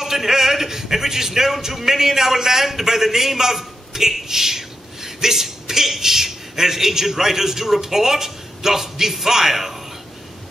often heard, and which is known to many in our land by the name of pitch. This pitch, as ancient writers do report, doth defile.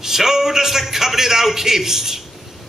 So does the company thou keepst.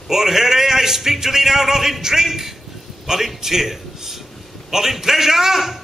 For, Harry, I speak to thee now not in drink, but in tears, not in pleasure,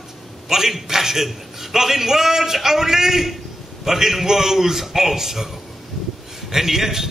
but in passion, not in words only, but in woes also. And yet,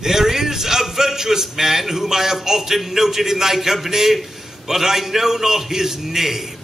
there is a virtuous man whom I have often noted in thy company, but I know not his name.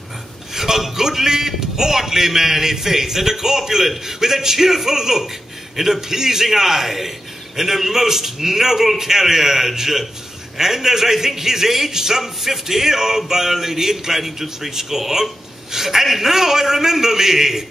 A goodly, portly man, in faith, and a corpulent, with a cheerful look, and a pleasing eye, and a most noble carriage. And as I think his age, some 50, or by a lady inclining to 80. And now I remember me.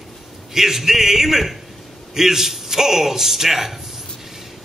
His name is Falstaff.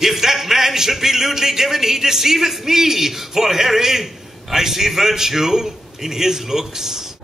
If that man should be lewdly given, he deceiveth me. For, Harry, I see virtue in his looks.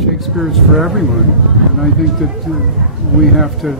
Shakespeare is for everyone, and I think that we have to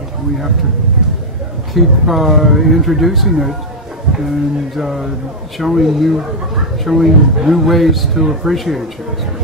keep introducing it and showing new ways to appreciate Shakespeare.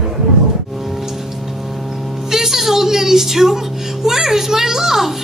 This is old Neddy's tomb. Where is my love?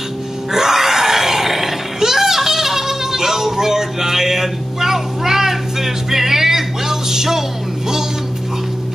Well roared, Diane. Well run, Thisbe. Well shown, moon.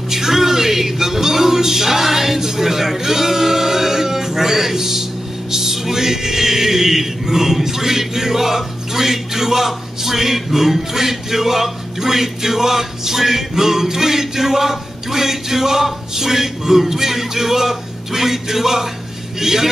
Truly, the moon shines with a good grace. Sweet moon, tweet do up, tweet do up. Sweet moon, tweet do up, tweet do up. Sweet moon, tweet do up, tweet do up. Sweet moon, tweet do up, tweet do up. Sweet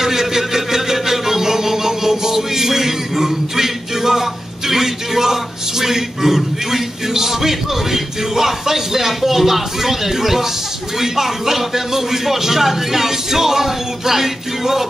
moon, tweet do up. Tweet do up, sweet moon, tweet do up, sweet moon, tweet do up. Thank thee for thy sun and grace. I thank the moon for shining now so bright.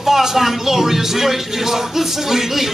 By thy glorious grace, listen to thee.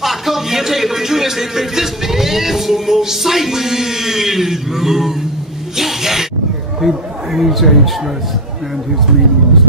I come to take the truest. This is sight. Sweet moon. He's ageless, and his meanings,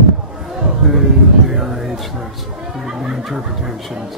they are ageless. The interpretations. I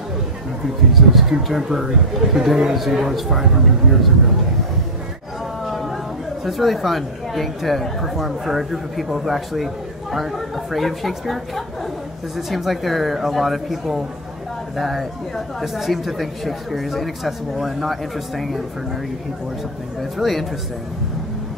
think he's as contemporary today as he was 500 years ago. So it's really fun getting to perform for a group of people who actually aren't afraid of Shakespeare. Because it seems like there are a lot of people that just seem to think Shakespeare is inaccessible and not interesting and for nerdy people or something. But it's really interesting.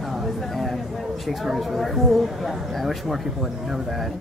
And Shakespeare is really cool. And I wish more people would know that.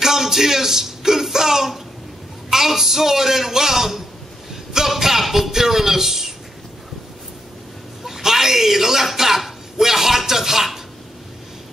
Come, tears, confound, outsword and wound, the pap of Pyramus. Aye, the left pap, where heart doth hop.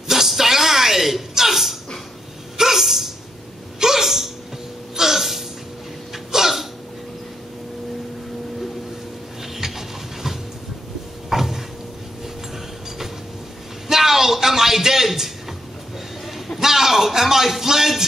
Thus thine eye, thus, thus, thus, thus, thus. Now am I dead. Now am I fled.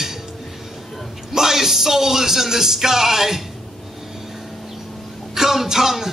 My soul is in the sky. Come, tongue,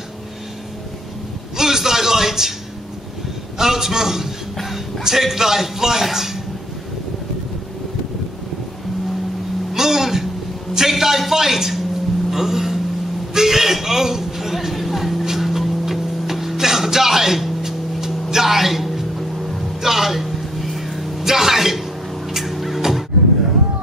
lose thy light. Out, moon, take thy flight. Moon, take thy fight. Oh. Now die, die, die, die.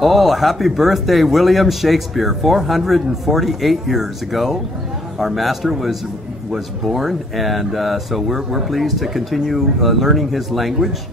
Oh, happy birthday, William Shakespeare. 448 years ago, our master was born, and so we're pleased to continue learning his language.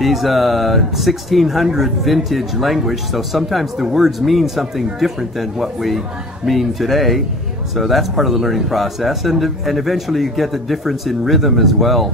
He's a 1600 vintage language, so sometimes the words mean something different than what we mean today. So that's part of the learning process, and eventually you get the difference in rhythm as well.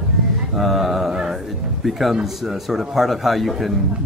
It becomes sort of part of how you can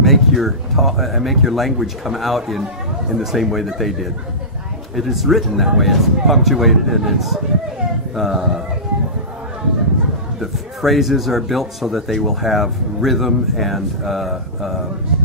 make your language come out in the same way that they did. It is written that way. It's punctuated, and it's the phrases are built so that they will have rhythm and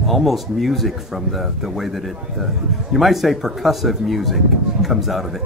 almost music from the way that it. You might say percussive music comes out of it.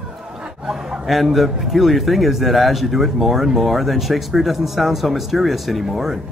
And the peculiar thing is that as you do it more and more, then Shakespeare doesn't sound so mysterious anymore. And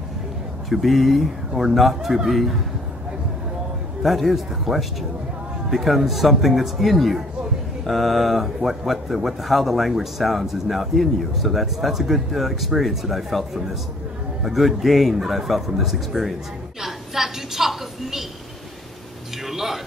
to be or not to be, that is the question. It becomes something that's in you. how the language sounds is now in you. So that's a good experience that I felt from this, a good gain that I felt from this experience. That you talk of me. You lie.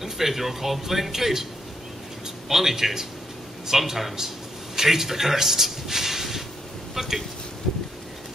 In faith, you're called plain Kate. Bonnie Kate. Sometimes Kate the Cursed. But Kate,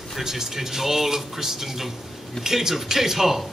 prettiest Kate in all of Christendom, and Kate of Kate Hall,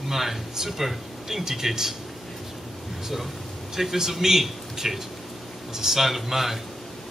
and my super dainty Kate. So, take this of me, Kate, as a sign of my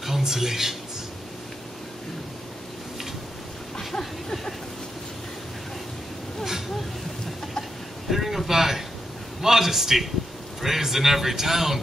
consolations. Hearing of thy modesty, praised in every town,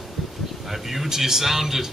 thy beauty sounded,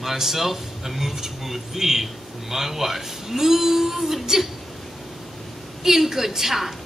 myself am moved to woo thee from my wife. Moved in good time.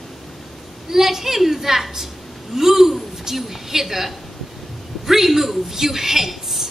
Let him that moved you hither remove you hence.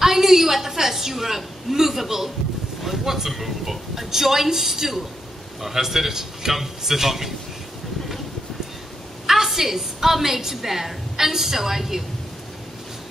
I knew you at the first, you were movable. What's a movable? A joined stool. Thou hast hit it. Come, sit on me. Asses are made to bear, and so are you.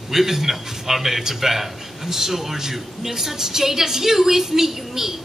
Women are made to bear, and so are you. No such jade as you with me, you mean.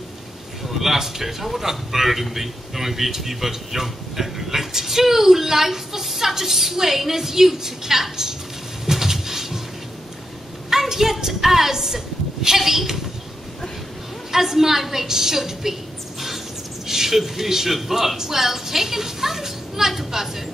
Oh, alas, Kate, I would not burden thee, knowing thee to be but young and light. Too light for such a swain as you to catch. And yet as heavy as my weight should be. Should be, should but. Well taken, and like a buzzard.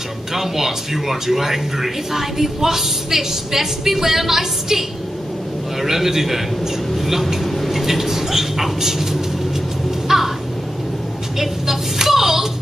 Come, come, wasp, you are too angry. If I be waspish, best beware my sting. My remedy then, to pluck it out. I, if the fool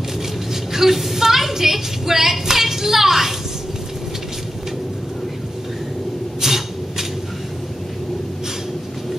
could find it where it lies.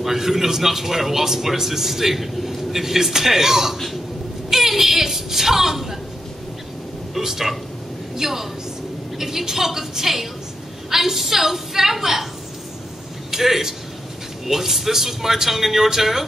Why, who knows not where a wasp wears his sting? In his tail. In his tongue. Whose tongue? Yours. If you talk of tails, and so farewell. Kate, what's this with my tongue in your tail?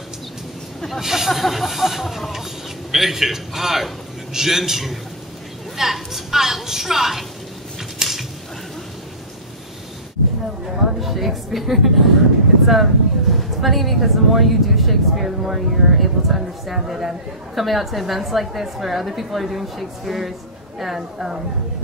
Naked, I am a gentleman. That I'll try. I love Shakespeare. It's funny because the more you do Shakespeare, the more you're able to understand it. And coming out to events like this where other people are doing Shakespeare's, and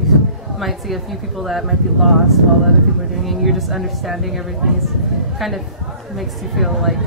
you might see a few people that might be lost while other people are doing it, and you're just understanding everything. It kind of makes you feel like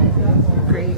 great.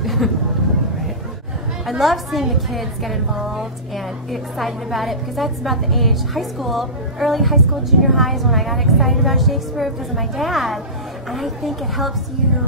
I love seeing the kids get involved and get excited about it because that's about the age, high school, early high school, junior high is when I got excited about Shakespeare because of my dad. And I think it helps you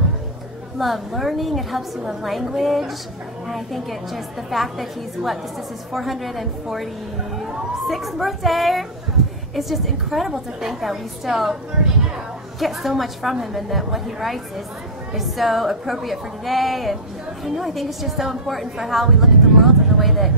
love learning, it helps you love language, and I think it just, the fact that he's, this is his 446th birthday, it's just incredible to think that we still get so much from him and that what he writes is so appropriate for today. And I don't know, I think it's just so important for how we look at the world and the way that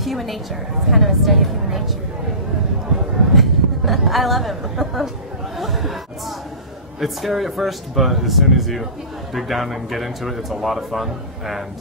human nature, it's kind of a study of human nature. I love him. It's scary at first, but as soon as you dig down and get into it, it's a lot of fun, and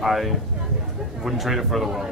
I wouldn't trade it for the world.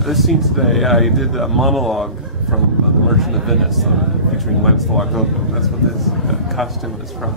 This scene today, I did a monologue from The Merchant of Venice featuring Lancelot Gogol. That's what this costume is from.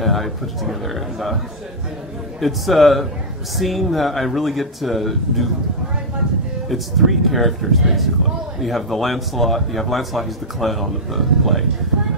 I put it together, and it's a scene that I really get to do. It's three characters basically. You have Lancelot, he's the clown of the play,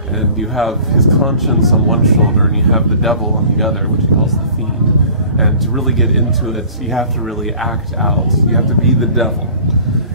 and you have his conscience on one shoulder, and you have the devil on the other, which he calls the fiend. And to really get into it, you have to really act out. You have to be the devil,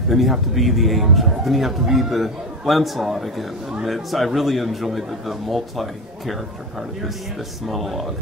then you have to be the angel, then you have to be the Lancelot again. And I really enjoyed the multi-character part of this monologue.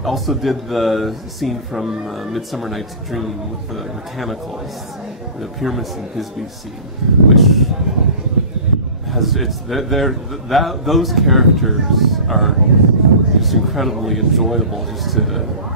I also did the scene from Midsummer Night's Dream with the mechanicals, the Pyramus and Thisbe scene, which has those characters are just incredibly enjoyable just to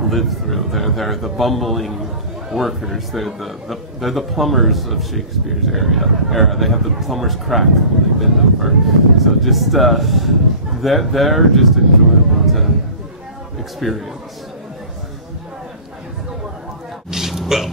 live through. They're the bumbling workers. They're the plumbers of Shakespeare's era. They have the plumber's crack when they bend over. So just they're just enjoyable to experience. Well,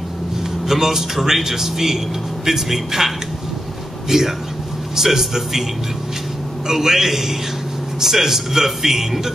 the most courageous fiend bids me pack. Here, says the fiend. Away, says the fiend.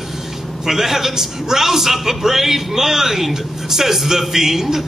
For the heavens, rouse up a brave mind, says the fiend,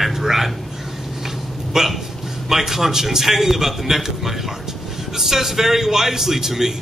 and run. Well, my conscience, hanging about the neck of my heart, says very wisely to me,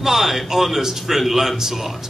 my honest friend Lancelot,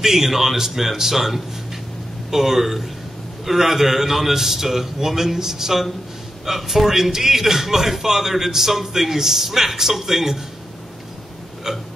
being an honest man's son, or rather an honest woman's son, for indeed my father did something smack, something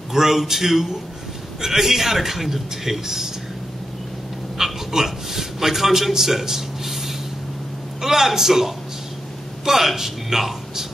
grow too. He had a kind of taste. Well, my conscience says, Lancelot, budge not.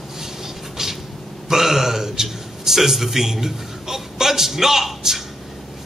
Budge, says the fiend. Oh, budge not,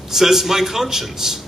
says my conscience.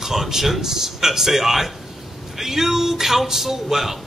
Conscience, say I, you counsel well.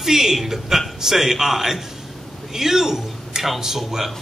Fiend, say I, you counsel well.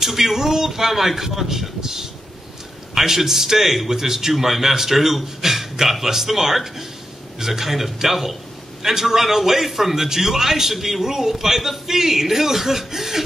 To be ruled by my conscience, I should stay with this Jew my master, who, God bless the mark, is a kind of devil. And to run away from the Jew, I should be ruled by the fiend, who,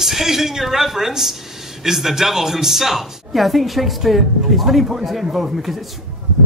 saving your reverence, is the devil himself. Yeah, I think Shakespeare is very important to get involved in because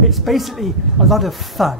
it's basically a lot of fun.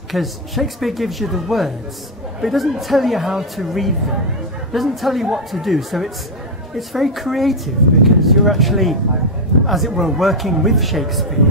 Because Shakespeare gives you the words, but it doesn't tell you how to read them. It doesn't tell you what to do, so it's very creative because you're actually, as it were, working with Shakespeare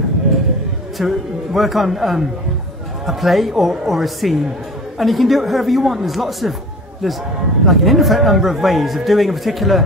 to work on a play or a scene, and you can do it however you want. There's like an infinite number of ways of doing a particular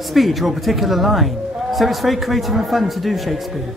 speech or a particular line, so it's very creative and fun to do Shakespeare.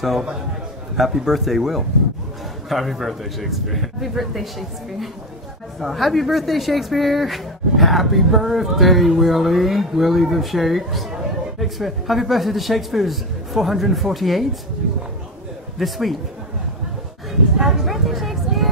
So, happy birthday, Will. Happy birthday, Shakespeare. Happy birthday, Shakespeare. Happy birthday, Shakespeare! Happy birthday, Willie. Willie the Shakes. Shakespeare. Happy birthday to Shakespeare's 448 this week. Happy birthday, Shakespeare!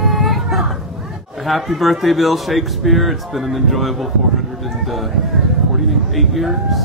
Happy birthday, Bill Shakespeare. It's been an enjoyable 448 years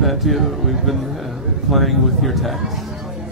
that we've been playing with your text.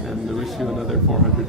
And I wish you another 400